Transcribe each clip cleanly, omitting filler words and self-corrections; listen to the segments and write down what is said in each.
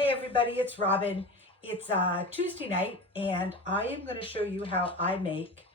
Hey everybody, it's Robin. It's Tuesday night and I am going to show you how I make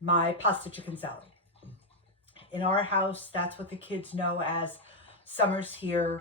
my pasta chicken salad. In our house, that's what the kids know as summer's here.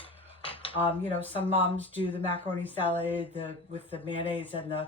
Some moms do the macaroni salad with the mayonnaise and the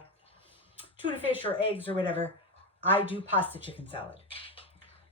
tuna fish or eggs or whatever. I do pasta chicken salad.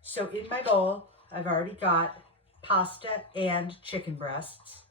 So in my bowl, I've already got pasta and chicken breasts.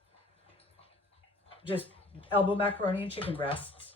Just elbow macaroni and chicken breasts.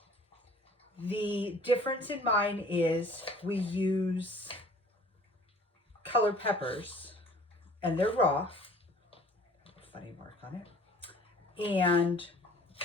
The difference in mine is we use colored peppers and they're raw. Funny mark on it. And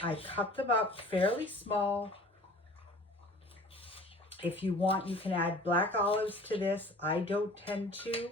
I cut them up fairly small. If you want, you can add black olives to this. I don't tend to,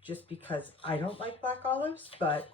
just because I don't like black olives, but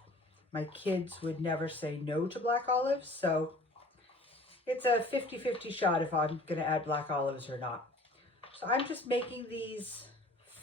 my kids would never say no to black olives. So it's a 50-50 shot if I'm going to add black olives or not. So I'm just making these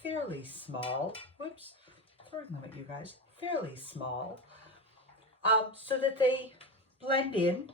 fairly small. Whoops, throwing them at you guys. Fairly small. So that they blend in.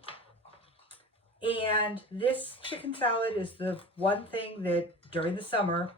And this chicken salad is the one thing that during the summer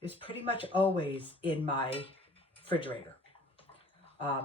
is pretty much always in my refrigerator.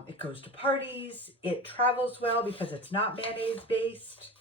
It goes to parties. It travels well because it's not mayonnaise based.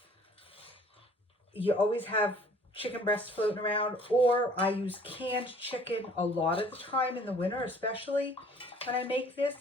You always have chicken breasts floating around, or I use canned chicken a lot of the time in the winter, especially when I make this,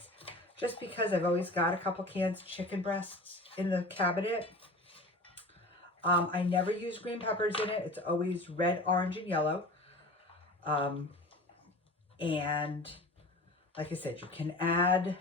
just because I've always got a couple cans of chicken breasts in the cabinet. I never use green peppers in it. It's always red, orange, and yellow. And like I said, you can add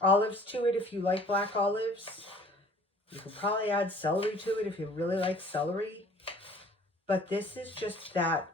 olives to it if you like black olives. You can probably add celery to it if you really like celery. But this is just that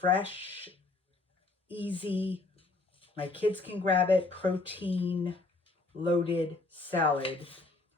fresh, easy, my kids can grab it, protein loaded salad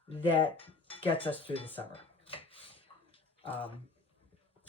that gets us through the summer.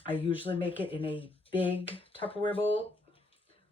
I usually make it in a big Tupperware bowl,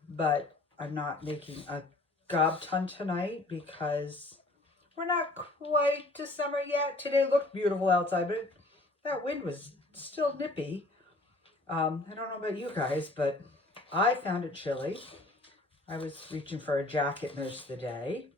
but I'm not making a gob ton tonight because we're not quite to summer yet. Today looked beautiful outside, but that wind was still nippy. I don't know about you guys, but I found it chilly. I was reaching for a jacket most of the day.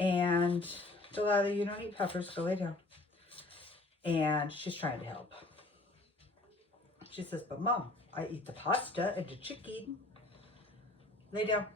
And Delilah, you don't eat peppers, go lay down. And she's trying to help. She says, but Mom, I eat the pasta and the chicken. Lay down.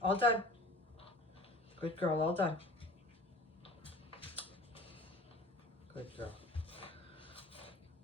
All done. Good girl, all done. Good girl.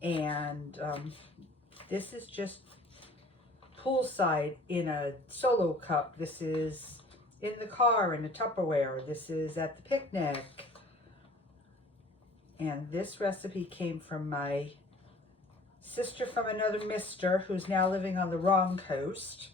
And this is just poolside in a solo cup. This is in the car in a Tupperware. This is at the picnic. And this recipe came from my sister from another mister who's now living on the wrong coast,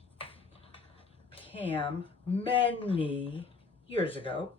Pam, many years ago.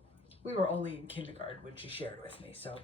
We were only in kindergarten when she shared with me, so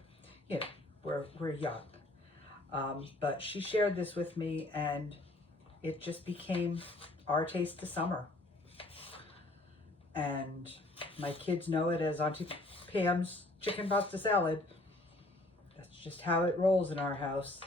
you know, we're young. But she shared this with me and it just became our taste of summer. And my kids know it as Auntie Pam's chicken pasta salad. That's just how it rolls in our house.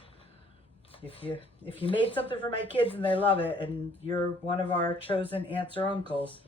If you made something for my kids and they love it and you're one of our chosen aunts or uncles,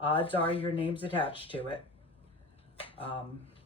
odds are your name's attached to it.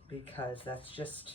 Because that's just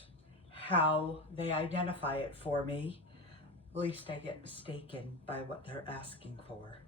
how they identify it for me. At least I get mistaken by what they're asking for.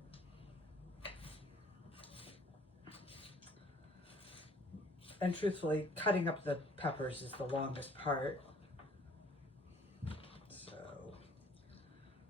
And truthfully, cutting up the peppers is the longest part. So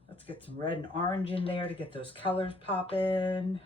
let's get some red and orange in there to get those colors popping.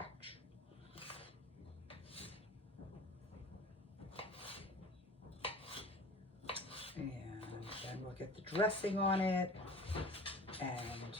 Ouch. And then we'll get the dressing on it. And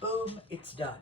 boom, it's done.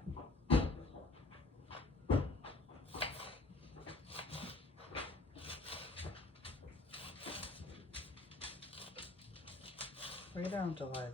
Lay down, Delilah.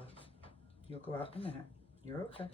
You'll go out in a minute. You're okay.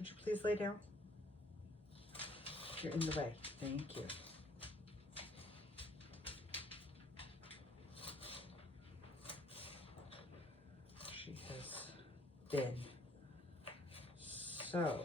could you please lay down? You're in the way. Thank you. She has been so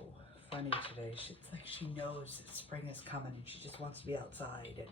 funny today. It's like she knows that spring is coming and she just wants to be outside. And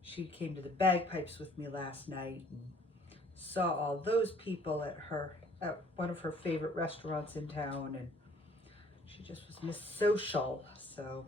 she came to the Bagpipes with me last night and saw all those people at one of her favorite restaurants in town, and she just was Miss Social. So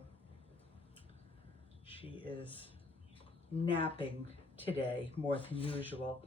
she is napping today more than usual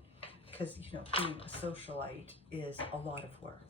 because, you know, being a socialite is a lot of work.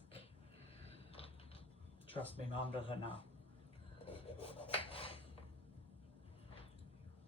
Trust me, Mom doesn't know.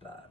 But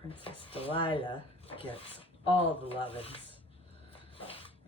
Princess Delilah gets all the lovin's,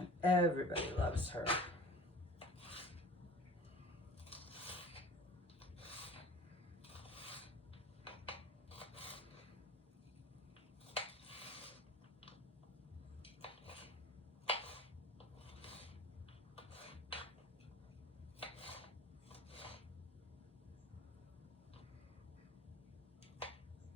and everybody loves her.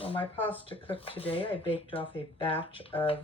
Well, my pasta cooked today. I baked off a batch of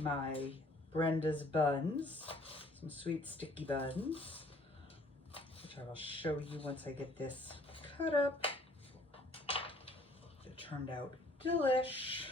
my Brenda's buns, some sweet sticky buns, which I will show you once I get this cut up. It turned out delish.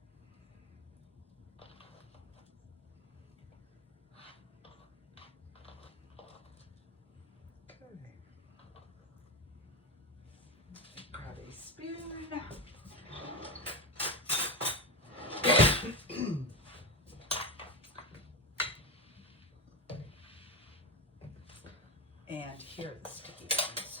And here are the sticky ones.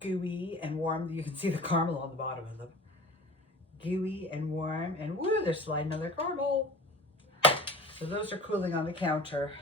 Gooey and warm. You can see the caramel on the bottom of them. Gooey and warm, and woo, they're sliding on their caramel. So those are cooling on the counter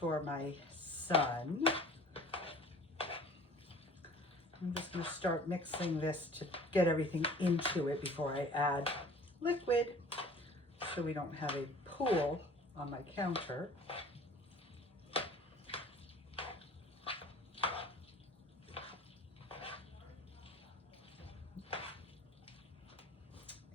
for my son. I'm just going to start mixing this to get everything into it before I add liquid, so we don't have a pool on my counter.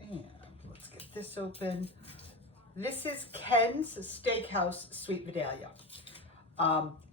And let's get this open. This is Ken's Steakhouse Sweet Vidalia.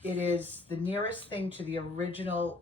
It is the nearest thing to the original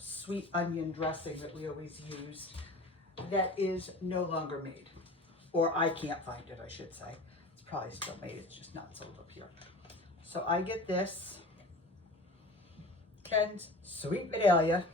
sweet onion dressing that we always used that is no longer made. Or I can't find it, I should say. It's probably still made, it's just not sold up here. So I get this Ken's Sweet Vidalia.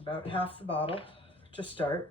About half the bottle to start.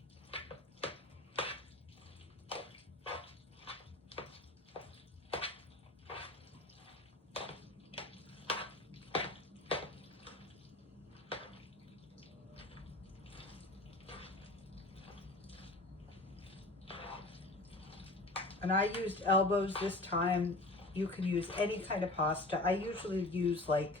And I used elbows this time. You can use any kind of pasta. I usually use like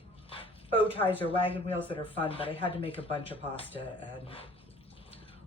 bow ties or wagon wheels that are fun, but I had to make a bunch of pasta, and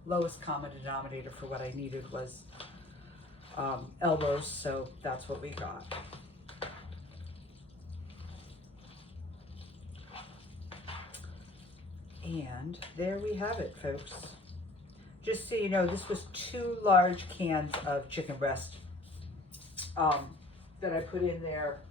lowest common denominator for what I needed was elbows, so that's what we got. And there we have it, folks. Just so you know, this was 2 large cans of chicken breast that I put in there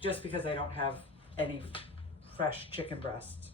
just because I don't have any fresh chicken breasts.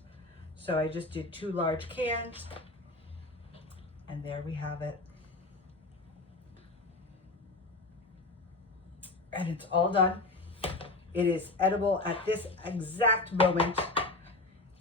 So I just did 2 large cans, and there we have it. And it's all done. It is edible at this exact moment.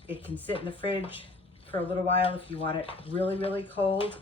It can sit in the fridge for a little while if you want it really, really cold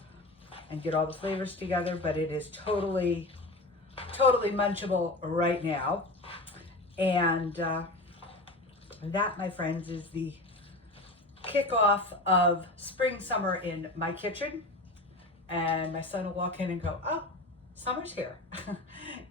and get all the flavors together, but it is totally munchable right now. And that, my friends, is the kickoff of spring summer in my kitchen. and my son will walk in and go, oh, summer's here.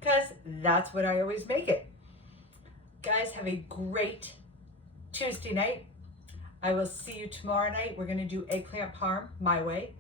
Because that's what I always make it. Guys, have a great Tuesday night. I will see you tomorrow night. We're going to do eggplant parm my way.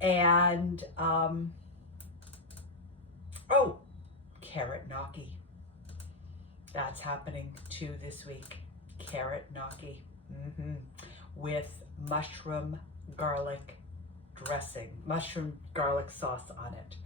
And, oh, carrot gnocchi. That's happening too this week. Carrot gnocchi. With mushroom garlic dressing, mushroom garlic sauce on it.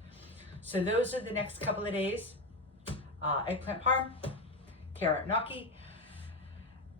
So those are the next couple of days. Eggplant parm, carrot gnocchi,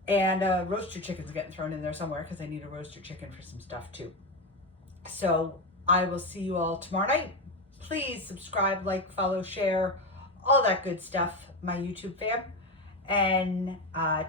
and roaster chicken's getting thrown in there somewhere because I need a roaster chicken for some stuff too. So I will see you all tomorrow night. Please subscribe, like, follow, share, all that good stuff, my YouTube fam. And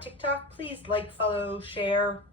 TikTok, please like, follow, share,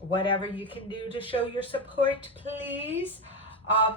whatever you can do to show your support, please.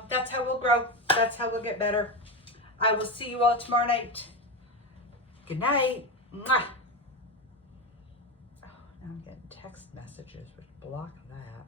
That's how we'll grow. That's how we'll get better. I will see you all tomorrow night. Good night. Mwah. Oh, now I'm getting text messages, which block that.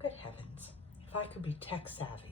Good heavens. If I could be tech savvy.